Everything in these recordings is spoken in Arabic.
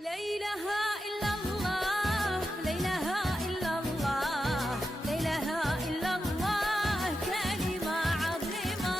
لا إله إلا الله لا إله إلا الله لا إله إلا الله كلمة عظيمة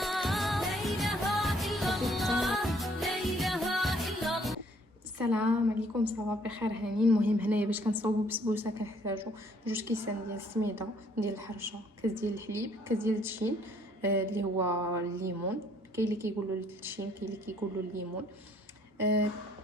لا إله إلا الله لا إله إلا الله. السلام عليكم، صباح بخير هانين. المهم هنايا باش كنصاوبوا بسبوسه كنحتاجوا 2 كيسان ديال السميده ديال الحرشه، كاس ديال الحليب، كاس ديال التشين اللي هو الليمون، كاين اللي كيقولوا التشين كاين اللي كيقولوا الليمون،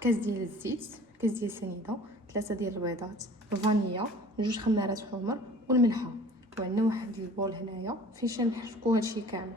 كاس ديال الزيت، كاس ديال السنيده، 3 ديال البيضات، فانيلا، 2 خمارات حمر والملحه. وعندنا واحد البول هنايا فين نحركوا هادشي كامل.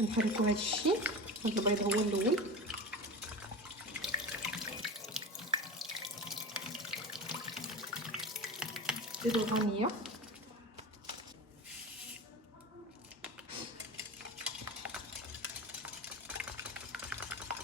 نحركوا هذا الشيء. هذا البيض هو الاول، نديرو الفانيلا،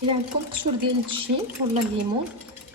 الا عندكم قشور ديال التشين ولا الليمون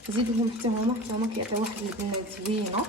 زيدوهم حتى هما كيعطيو واحد البنات زوينه.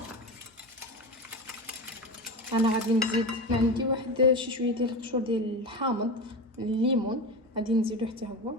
انا غادي نزيد، عندي واحد شي شويه ديال القشور ديال الحامض الليمون غادي نزيدو حتى هو.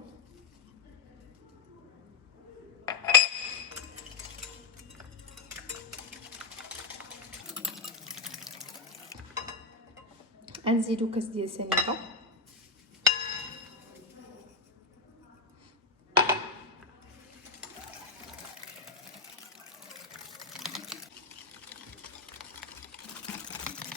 غنزيدو كاس ديال السنيده،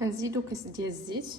غنزيدو كاس ديال الزيت،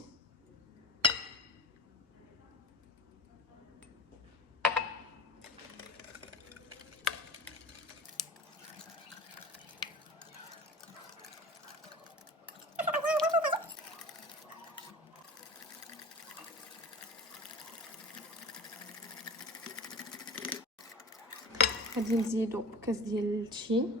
غادي نزيدو كاس ديال التشين،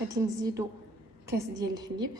غادي نزيدو كاس ديال الحليب،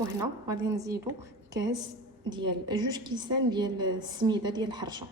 وهنا غادي نزيدو كاس ديال 2 كيسان ديال السميده ديال الحرشه.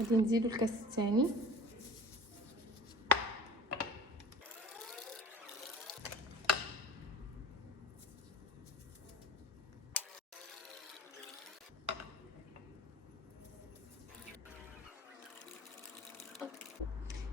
غادي نزيدو الكاس الثاني،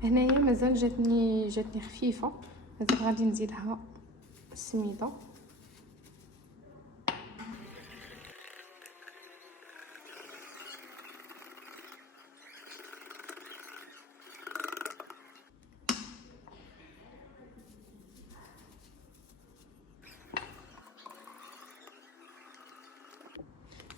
هنايا مازال جاتني خفيفه، مازال غادي نزيدها السميده.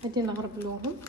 غادي نغربلوهم،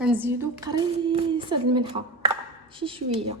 غنزيدو قريصه د الملحه، شي شويه.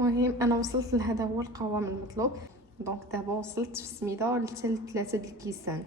المهم انا وصلت لهذا هو القوام المطلوب. دونك دابا وصلت في السميده حتى ل3 د الكيسان،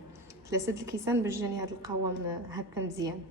3 د الكيسان باش جاني هذا القوام هكا مزيان.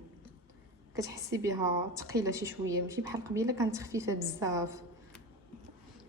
كتحسي بها ثقيله شي شويه، ماشي بحال قبيله كانت خفيفه بزاف.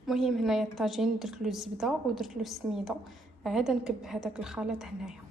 المهم هنايا الطاجين درت له الزبده ودرت له السميده، عاد نكب هذاك الخليط هنايا.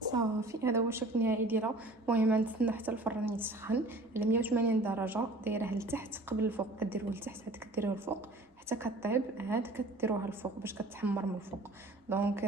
صافي هذا هو الشكل النهائي ديالها. المهم نتسنى حتى الفران يسخن على 180 درجه، دايره لتحت قبل الفوق، كديروه لتحت عاد كديروه الفوق حتى كطيب، عاد كديروها الفوق باش كتحمر من الفوق. دونك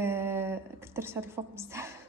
كثرت هذا الفوق بزاف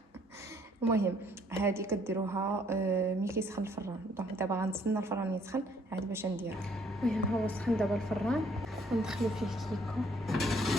المهم هذه كديروها ملي كيسخن الفران. دونك دابا غنتسنى الفران يسخن عاد باش نديرها. المهم ها هو سخن دابا الفران، غندخلو فيه كيكه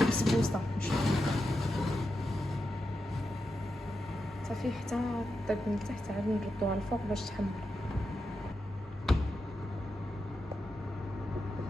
بسبوسه مشويه صافي حتى طيب من تحت، عاد نردوها الفوق باش تحمر.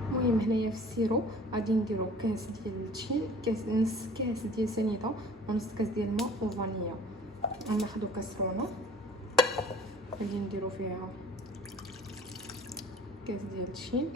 المهم هنايا في السيرو غادي نديرو كاس ديال التشين، نص كاس ديال سنيده ونص كاس ديال الماء وفانيليا. غناخدو كاسرونه غادي نديرو فيها كاس ديال التشين،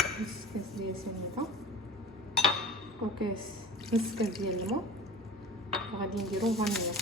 نص كاس ديال سنيده وكاس نص كاس ديال الماء، وغادي نديرو فانيليا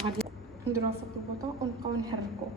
وغادي نديروها في الطبوطه ونبقاو نحركو.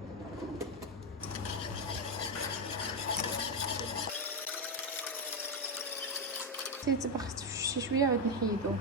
تيتبخ شي شويه عاد نحيدوه.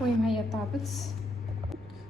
المهم هي طابت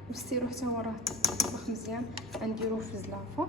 بالسيرو حتى هو راه طبخ مزيان. غنديروه في الزلافه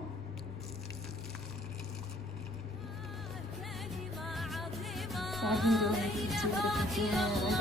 وغادي نديروه في الزيت مزيان.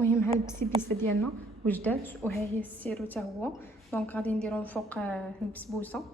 المهم ها البسبيسه ديالنا وجدات، وها هي السيرو حتى هو. دونك غادي نديرو من فوق البسبوسه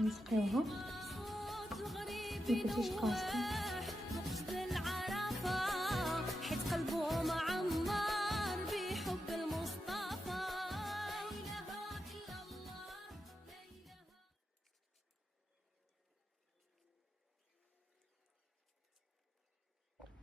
نسقيوها مكنتيش قاصحه.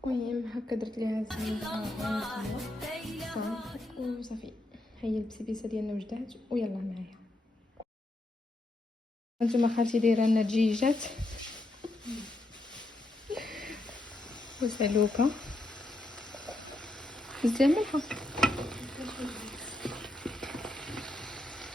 المهم هكا درت ليها الزيت وصافي. هي البسبيسه ديالنا وجدات ويلا معايا. هانتوما خالتي دايره لنا دجيجات وسلوكه مزيان ملحه،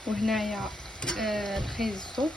وهنايا الخيزو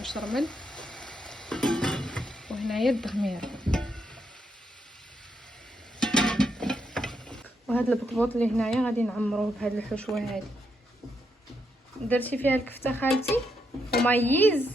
مشرمل، وهنايا الدغمير. وهاد البطبوط اللي هنايا غادي نعمروه بهاد الحشوه هادي. درتي فيها الكفته خالتي ومايز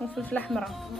وفلفله حمراء.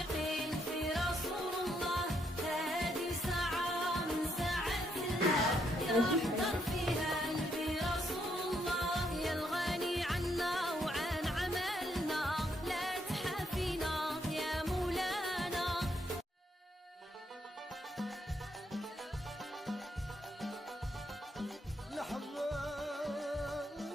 صادقين في رسول الله. هذه ساعة من ساعات الله يأثر فيها قلبي رسول الله. يا الغني عنا وعن عملنا لا تحافينا يا مولانا.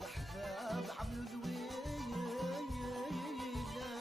الأحباب عملوا الويلة،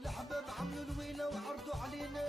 الأحباب عملوا الويلة وعرضوا علينا